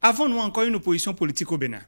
Avons-nous encore une opposition politique au Bénin?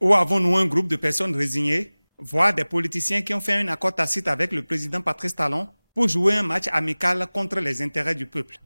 Ou avons-nous un groupe de personnes résignées, voire des politiciens qui ont fait un accord tacite avec le président Patrice Talon pour jouer un match amical contre les intérêts du peuple?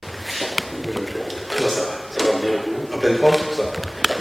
Ça va bien. En pleine forme, ça.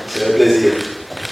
C'est un plaisir.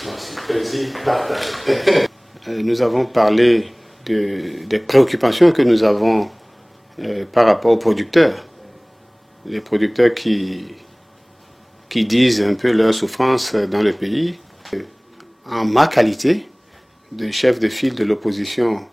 Merci. Plaisir partagé. Nous avons parlé des préoccupations que nous avons par rapport aux producteurs. Les producteurs qui disent un peu leur souffrance dans le pays. En ma qualité de chef de file de l'opposition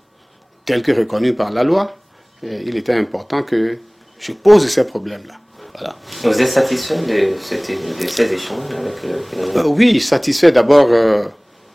tel que reconnu par la loi, il était important que je pose ces problèmes-là. Voilà. Vous êtes satisfait de ces échanges avec le... Oui, satisfait d'abord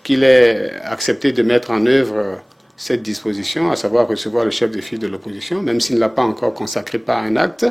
qu'il ait accepté de mettre en œuvre cette disposition, à savoir recevoir le chef de file de l'opposition, même s'il ne l'a pas encore consacré par un acte.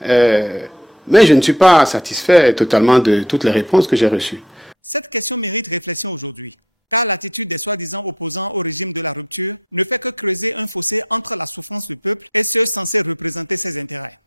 Mais je ne suis pas satisfait totalement de toutes les réponses que j'ai reçues. Cette question mérite réflexion aujourd'hui, car l'attitude des soi-disant opposants au régime de la rupture ne fait que creuser un fossé entre la souffrance du peuple et ceux censés représenter ses intérêts.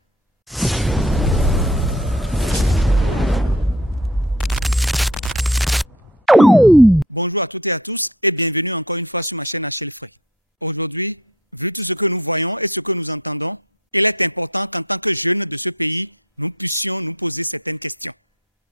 Bonjour à toutes et à tous et bienvenue encore une fois sur ma chaîne Achille Free. Aujourd'hui, vu tout ce que nous voyons et ce que nous entendons, il est important qu'en tant que jeunes de ce pays, nous puissions nous poser certaines questions.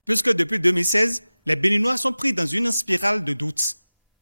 Puisque depuis 2016, les Béninois sont pris dans une spirale de doutes.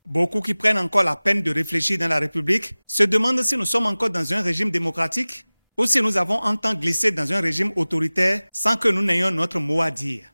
Beaucoup qui prennent encore la peine de réfléchir dans la République se demandent si nous sommes encore dans un régime démocratique ou si nous avons un temps glissé dans un régime autoritaire sans que nous n'ayons notre mot à dire.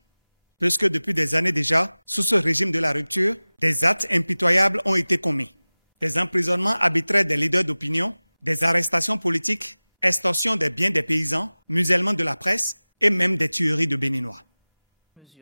Puisque depuis des années déjà, sous ce régime de la rupture, des actes impitoyables ont été commis. Des emprisonnements arbitraires des leaders d'opinion, des arrestations politiques, extorsion des biens des paysans, musellement de la presse et même des tueries de Béninois.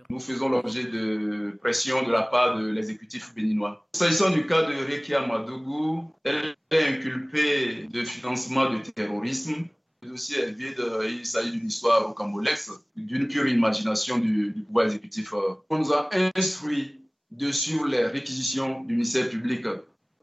Nous faisons l'objet de pression de la part de l'exécutif béninois. S'agissant du cas de Rekia Madougou, elle est inculpée de financement de terrorisme. Le dossier est vide, il s'agit d'une histoire rocambolesque, d'une pure imagination du pouvoir exécutif. On nous a instruit de suivre les réquisitions du ministère public,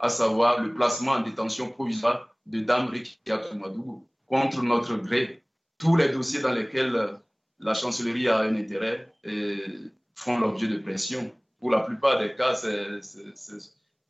à savoir le placement en détention provisoire de Dame Rekia Madougou. Contre notre gré, tous les dossiers dans lesquels la chancellerie a un intérêt et font l'objet de pression. Pour la plupart des cas,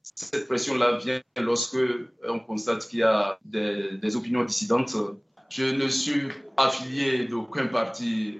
cette pression-là vient lorsque on constate qu'il y a des opinions dissidentes. Je ne suis affilié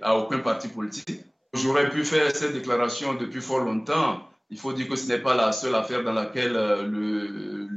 à aucun parti politique. J'aurais pu faire cette déclaration depuis fort longtemps. Il faut dire que ce n'est pas la seule affaire dans laquelle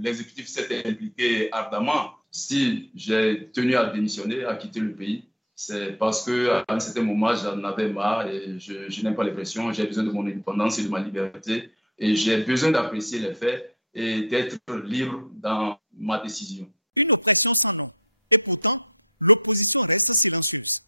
l'exécutif s'est impliqué ardemment. Si j'ai tenu à démissionner, à quitter le pays, c'est parce qu'à un certain moment, j'en avais marre et je n'aime pas les pressions. J'ai besoin de mon indépendance et de ma liberté. Et j'ai besoin d'apprécier les faits et d'être libre dans ma décision. Une oppression sans nom. Et pourtant, l'opposition reste silencieuse,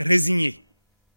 résignée.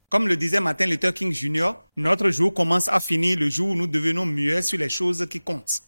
Comme le disait Martin Luther King Jr., notre jour commence à finir le jour où nous devenons muets sur les choses qui comptent.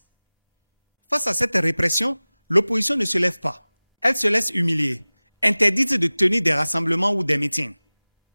Face à cette répression, l'opposition ne se lève pas. Elle se laisse humilier, interdite de tenir des rassemblements ou des meetings.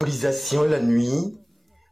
Autorisation la nuit,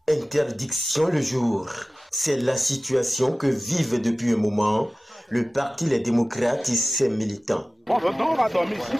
interdiction le jour. C'est la situation que vivent depuis un moment le Parti Les Démocrates et ses militants. On va dormir ici.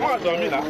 On va dormir là.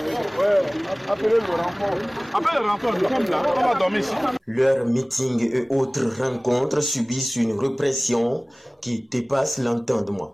Appelez le renfort. Appelez le renfort, nous sommes là. On va dormir ici. Leurs meetings et autres rencontres subissent une répression qui dépasse l'entendement.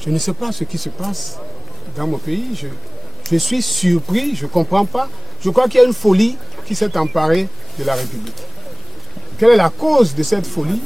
Je ne sais pas ce qui se passe dans mon pays. Je suis surpris, je ne comprends pas. Je crois qu'il y a une folie qui s'est emparée de la République. Quelle est la cause de cette folie?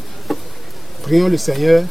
Prions le Seigneur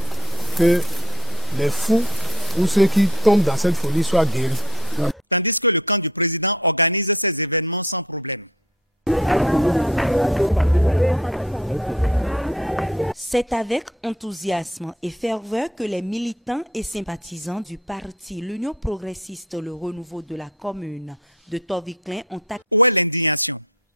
que les fous ou ceux qui tombent dans cette folie soient guéris. Tandis que le camp du président organise ces événements sans problème. C'est avec enthousiasme et ferveur que les militants et sympathisants du parti l'Union progressiste, le renouveau de la commune de Torviclin ont accueilli. Où est l'indignation?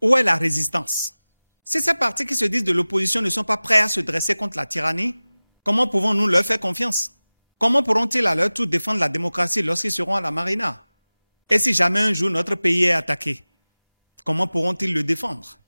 Où est la résistance? Si ces partis qui se disent de l'opposition ne sont pas prêts à se dresser contre la tyrannie, comment pouvons-nous leur faire confiance? Comment pourront-ils à leur tour défendre la démocratie lorsqu'ils seront à la marina? Et si jamais un jour notre pays est attaqué, comment pourront-ils le défendre?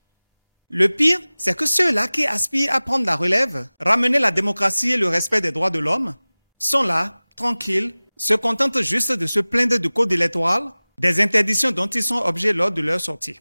Le pire, c'est que ceux-là qui aspirent à prendre la relève, ramener la démocratie et le respect des droits de l'homme, sont là, tranquilles, se contentent juste de se plaindre du code électoral, des interdictions dont ils sont objets lors de leur sortie.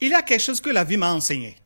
Il y a quelque chose que la vie m'a enseigné.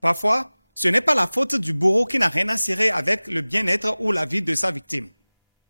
Parfois, Ce n'est pas la faute du bourreau qui n'a rien à cirer avec le bien-être ou la vie de sa victime.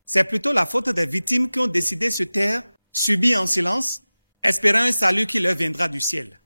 C'est plutôt la faute des victimes qui ont décidé se taire, subi en silence, espérant un salut qui leur viendra du ciel.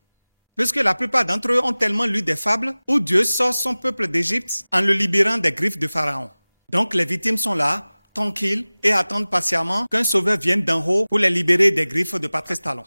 Puisque la plupart d'entre eux ont tellement lu des fables où Dieu sort son peuple d'Égypte en le libérant des griffes de Pharaon. Donc les victimes sont là, tranquilles, et attendent patiemment qu'un sauveur vienne d'en haut pour les libérer des griffes de Patrice Talon.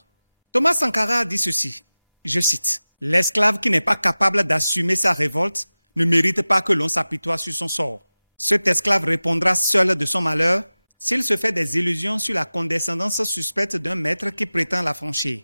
Thomas Sankara a dit ceci, je cite, « L'esclave qui n'est pas capable d'assumer sa révolte ne mérite pas que l'on s'apitoie sur son sort. Cet esclave répondra seul de son malheur s'il se fait des illusions sur la condescendance suspecte d'un maître qui prétend l'affranchir.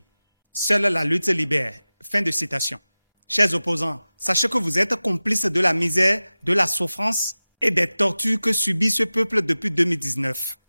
Seule la lutte libère. » Fin de citation. Chers opposants, sachez que vous êtes complices de la misère, de la souffrance et des tortures que subit ce peuple depuis 2019.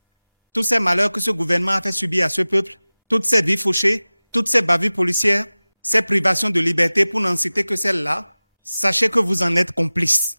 Tous ces malheurs que ce gouvernement a fait subir à ce peuple, toutes ces vies fauchées, toutes ces bavures policières, ces privations de liberté pour n'en citer que celles-là, sachez que vous en êtes complices.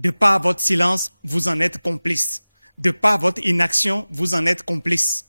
De par votre silence, vous en êtes complices. De par votre inaction, vous en êtes complices.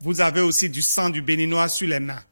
Vous avez aussi du sang du Béninois sur les mains.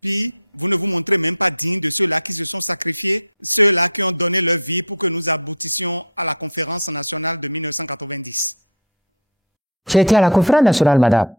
Puis, vous ne vous montrez même pas digne de ceux-là qui se sont sacrifiés, ceux-là qui ont donné leur vie pour que nous aboutissions à la conférence nationale de 1990. J'ai été à la conférence nationale, madame.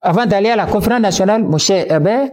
Avant d'aller à la conférence nationale, mon cher Herbert,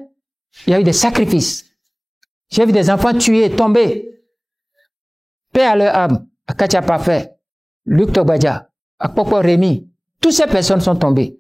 il y a eu des sacrifices. J'ai vu des enfants tués, tombés. Paix à leur âme, à Katia Parfait, Luc Togbadia, à Popo Rémi. Toutes ces personnes sont tombées.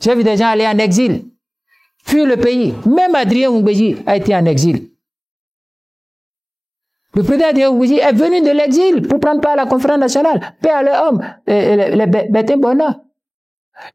J'ai vu des gens aller en exil. Fuir le pays. Même Adrien Oungbeji a été en exil. Le président Adrien Oungbeji est venu de l'exil pour prendre part à la conférence nationale. Père à l'homme, les Bétin Bona.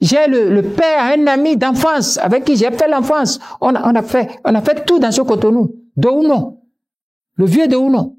J'ai le père à un ami d'enfance avec qui j'ai fait l'enfance. On a fait tout dans ce Cotonou. De Ouno. Le vieux de Ouno.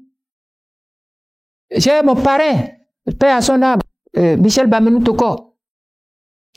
J'ai mon parrain, le père à son âme, Michel Bamenou Toko.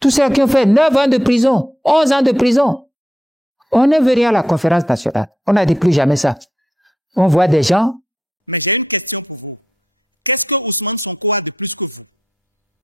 Tous ceux qui ont fait 9 ans de prison, 11 ans de prison. On ne veut rien à la conférence nationale. On n'a dit plus jamais ça. On voit des gens. Mais j'ai une question pour vous. Qu'est-ce que Ousmane Sonko a de plus que vous?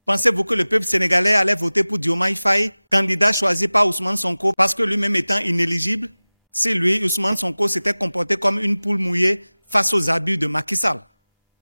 Pensez-vous que le peuple sénégalais allait voter pour Diomaye Faye, candidat choisi par Ousmane Sonko parce que lui-même étant inéligible? Si lui, Ousmane Sonko, s'était comporté comme une poule mouillée face aux abus de Macky Sall?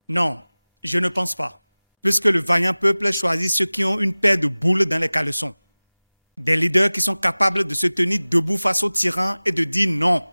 Non, je ne pense pas. Puisque le vaillant peuple choisit ceux qui ont une paire de boules dans les caleçons. Des leaders qui sont capables de se tenir debout face aux tyrans et de dire non.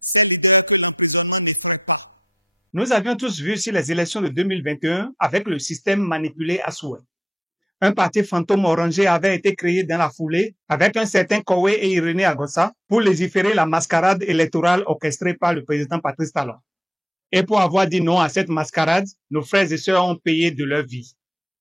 Ces leaders que l'emprisonnement n'effraie pas. Nous avions tous vu sur les élections de 2021 avec le système manipulé à souhait. Un parti fantôme orangé avait été créé dans la foulée avec un certain Kowe et Irénée Agossa pour légiférer la mascarade électorale orchestrée par le président Patrice Talon. Et pour avoir dit non à cette mascarade, nos frères et sœurs ont payé de leur vie.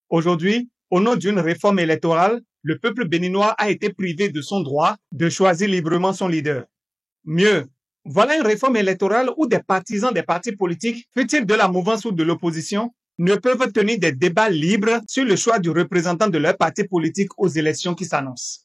Aujourd'hui, au nom d'une réforme électorale, le peuple béninois a été privé de son droit de choisir librement son leader. Mieux, voilà une réforme électorale où des partisans des partis politiques, fût-ils de la mouvance ou de l'opposition, ne peuvent tenir des débats libres sur le choix du représentant de leur parti politique aux élections qui s'annoncent.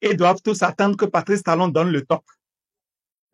Et doivent tous attendre que Patrice Talon donne le top.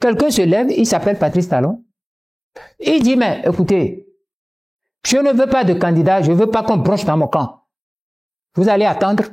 Quelqu'un se lève, il s'appelle Patrice Talon. Il dit, mais écoutez, je ne veux pas de candidat, je ne veux pas qu'on broche dans mon camp. Vous allez attendre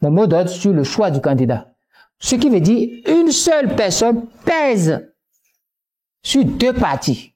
mon mot d'ordre sur le choix du candidat. Ce qui veut dire une seule personne pèse sur 2 partis.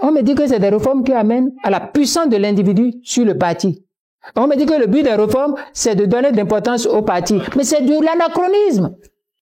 On me dit que c'est des réformes qui amènent à la puissance de l'individu sur le parti. On me dit que le but des réformes, c'est de donner d'importance au parti. Mais c'est de l'anachronisme.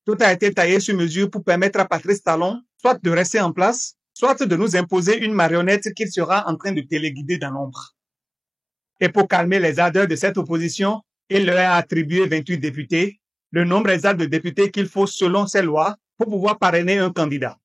Tout a été taillé sur mesure pour permettre à Patrice Talon soit de rester en place, soit de nous imposer une marionnette qu'il sera en train de téléguider dans l'ombre. Et pour calmer les ardeurs de cette opposition, il leur a attribué 28 députés, le nombre exact de députés qu'il faut selon ses lois pour pouvoir parrainer un candidat.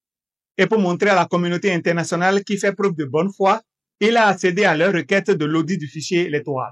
Et pour montrer à la communauté internationale qu'il fait preuve de bonne foi, il a accédé à leur requête de l'audit du fichier électoral.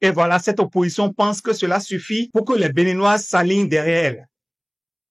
Et voilà, cette opposition pense que cela suffit pour que les Béninois s'alignent derrière elle.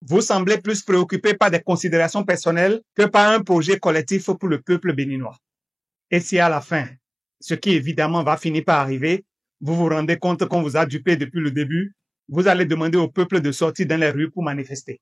Vous semblez plus préoccupés par des considérations personnelles que par un projet collectif pour le peuple béninois. Et si à la fin, ce qui évidemment va finir par arriver, vous vous rendez compte qu'on vous a dupé depuis le début, vous allez demander au peuple de sortir dans les rues pour manifester.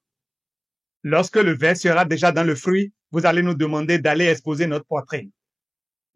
Lorsque le verre sera déjà dans le fruit, vous allez nous demander d'aller exposer notre poitrine.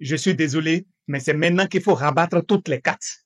Je suis désolé, mais c'est maintenant qu'il faut rabattre toutes les cartes.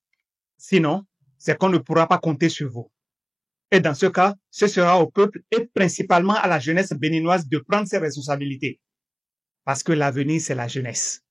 Sinon, c'est qu'on ne pourra pas compter sur vous. Et dans ce cas, ce sera au peuple et principalement à la jeunesse béninoise de prendre ses responsabilités. Parce que l'avenir, c'est la jeunesse.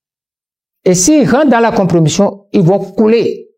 Et s'ils rentrent dans la compromission, ils vont couler.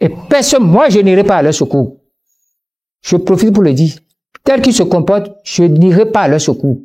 Et personne, moi, je n'irai pas à leur secours. Je profite pour le dire. Tel qu'ils se comportent, je n'irai pas à leur secours.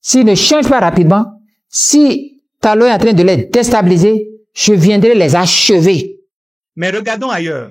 S'ils ne changent pas rapidement, si Talon est en train de les déstabiliser, je viendrai les achever. Mais regardons ailleurs.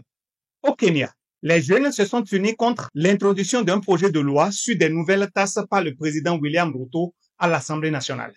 Au Kenya, les jeunes se sont unis contre l'introduction d'un projet de loi sur des nouvelles taxes par le président William Ruto à l'Assemblée nationale.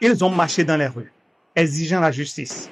Ils ont marché dans les rues, exigeant la justice.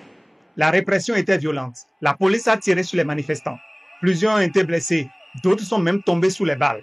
La répression était violente. La police a tiré sur les manifestants. Plusieurs ont été blessés. D'autres sont même tombés sous les balles.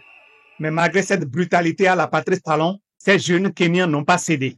Mais malgré cette brutalité à la Patrice Talon, ces jeunes Kenyans n'ont pas cédé.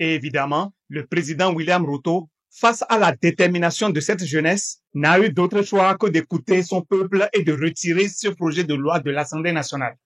Et évidemment, le président William Ruto, face à la détermination de cette jeunesse, n'a eu d'autre choix que d'écouter son peuple et de retirer ce projet de loi de l'Assemblée nationale.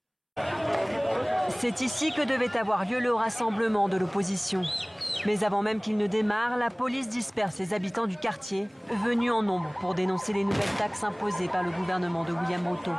C'est ici que devait avoir lieu le rassemblement de l'opposition. Mais avant même qu'il ne démarre, la police disperse les habitants du quartier, venus en nombre pour dénoncer les nouvelles taxes imposées par le gouvernement de William Ruto.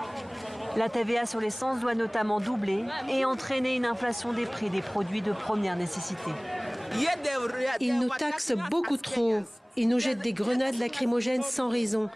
La TVA sur l'essence doit notamment doubler et entraîner une inflation des prix des produits de première nécessité. Ils nous taxent beaucoup trop. Ils nous jettent des grenades lacrymogènes sans raison.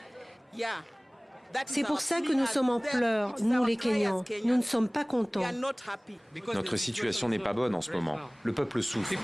C'est pour ça que nous sommes en pleurs, nous les Kenyans. Nous ne sommes pas contents. Notre situation n'est pas bonne en ce moment. Le peuple souffre.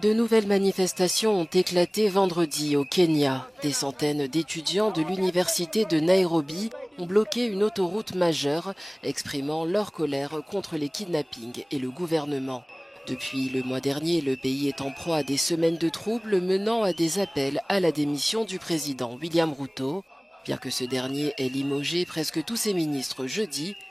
De nouvelles manifestations ont éclaté vendredi au Kenya. Des centaines d'étudiants de l'université de Nairobi ont bloqué une autoroute majeure, exprimant leur colère contre les kidnappings et le gouvernement. Depuis le mois dernier, le pays est en proie à des semaines de troubles menant à des appels à la démission du président William Ruto. Bien que ce dernier ait limogé presque tous ses ministres jeudi,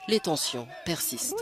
les tensions persistent.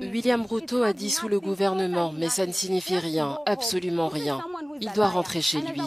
William Ruto a dissous le gouvernement, mais ça ne signifie rien, absolument rien. Il doit rentrer chez lui.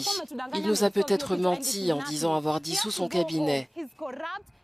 Il nous a peut-être menti en disant avoir dissous son cabinet.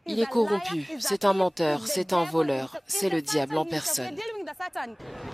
Il est corrompu, c'est un menteur, c'est un voleur, c'est le diable en personne.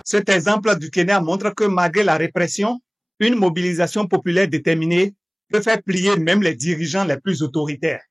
Cet exemple du Kenya montre que malgré la répression, une mobilisation populaire déterminée peut faire plier même les dirigeants les plus autoritaires.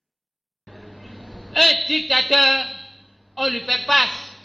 Un dictateur, on lui fait face.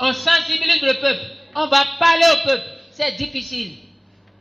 On sensibilise le peuple. On va parler au peuple. C'est difficile.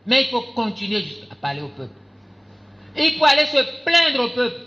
Mais il faut continuer à parler au peuple. Il faut aller se plaindre au peuple.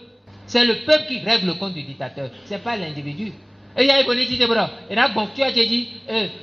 C'est le peuple qui règle le compte du dictateur. Ce n'est pas l'individu. Et il y a une dit,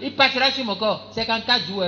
il passera sur mon corps. 54 jours.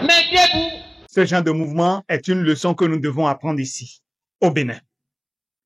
Mais debout. Ce genre de mouvement est une leçon que nous devons apprendre ici, au Bénin.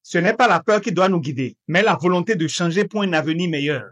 Ce n'est pas la peur qui doit nous guider, mais la volonté de changer pour un avenir meilleur.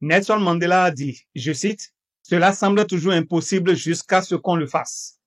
Nelson Mandela a dit, je cite, « Cela semble toujours impossible jusqu'à ce qu'on le fasse. »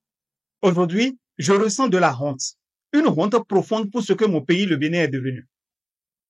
Aujourd'hui, je ressens de la honte, une honte profonde pour ce que mon pays, le Bénin, est devenu.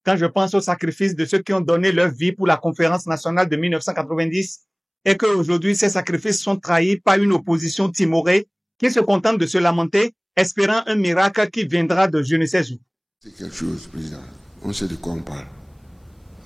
Quand je pense au sacrifice de ceux qui ont donné leur vie pour la conférence nationale de 1990, et qu'aujourd'hui, ces sacrifices sont trahis par une opposition timorée qui se contente de se lamenter, espérant un miracle qui viendra de je ne sais où. C'est quelque chose, président. On sait de quoi on parle.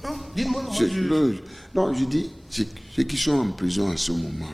Non, dites-moi. Non, je dis, ceux qui sont en prison en ce moment,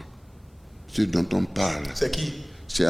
ceux dont on parle. C'est qui? Je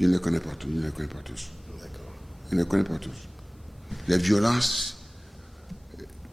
ne les connais pas tous. Je ne les connais pas tous. D'accord. Je ne les connais pas tous. Les violences,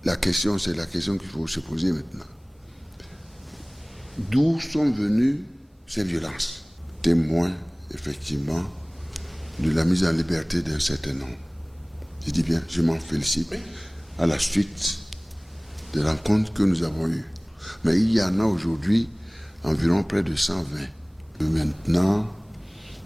la question, c'est la question qu'il faut se poser maintenant. D'où sont venues ces violences? Témoin, effectivement, de la mise en liberté d'un certain nombre. Je dis bien, je m'en félicite, oui, à la suite des rencontres que nous avons eues. Mais il y en a aujourd'hui environ près de 120. Et maintenant,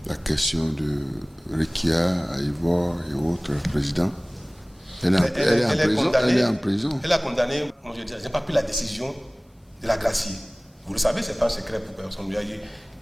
la question de Rekia, Aïvor et autres présidents, elle est en prison. Elle a condamné, je n'ai pas pris la décision de la gracier. Vous le savez, ce n'est pas un secret pour personne.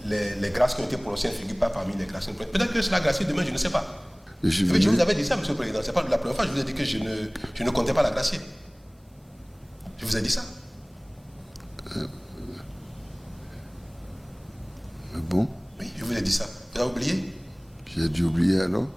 Les grâces qui ont été prononcées ne figurent pas parmi les grâces. Peut-être que c'est la gracier demain, je ne sais pas. Je vous avais dit ça, monsieur le président. Ce n'est pas la première fois que je vous ai dit que je ne comptais pas la gracier. Je vous ai dit ça. Bon? Oui, je vous ai dit ça. Vous avez oublié? J'ai dû oublier alors.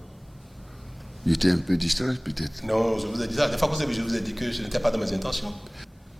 J'étais un peu distrait peut-être. Non, je vous ai dit ça. La fois que je vous ai dit que ce n'était pas dans mes intentions.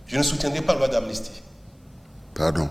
Je ne soutiendrai pas la loi d'amnistie. Pardon.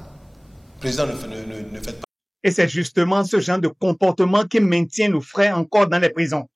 Président, ne faites pas. Et c'est justement ce genre de comportement qui maintient nos frères encore dans les prisons.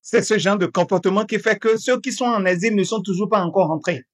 C'est ce genre de comportement qui fait que ceux qui sont en exil ne sont toujours pas encore rentrés.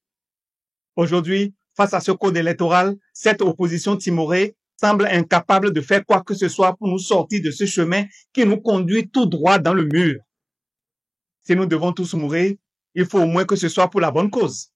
Aujourd'hui, Face à ce code électoral, cette opposition timorée semble incapable de faire quoi que ce soit pour nous sortir de ce chemin qui nous conduit tout droit dans le mur. Si nous devons tous mourir, il faut au moins que ce soit pour la bonne cause.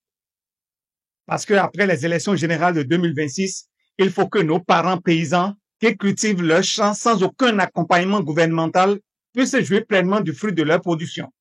Parce qu'après les élections générales de 2026, il faut que nos parents paysans qui cultivent leurs champs sans aucun accompagnement gouvernemental puissent jouir pleinement du fruit de leur production.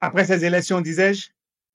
Après ces élections, disais-je,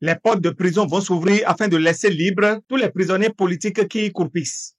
les portes de prison vont s'ouvrir afin de laisser libres tous les prisonniers politiques qui y croupissent.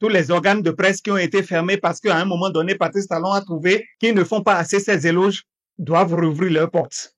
Tous les organes de presse qui ont été fermés parce qu'à un moment donné, Patrice Talon a trouvé qu'ils ne font pas assez ses éloges doivent rouvrir leurs portes.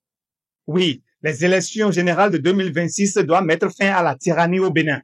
Oui, les élections générales de 2026 doivent mettre fin à la tyrannie au Bénin.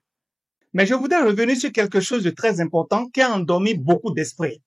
Mais je voudrais revenir sur quelque chose de très important qui a endormi beaucoup d'esprits.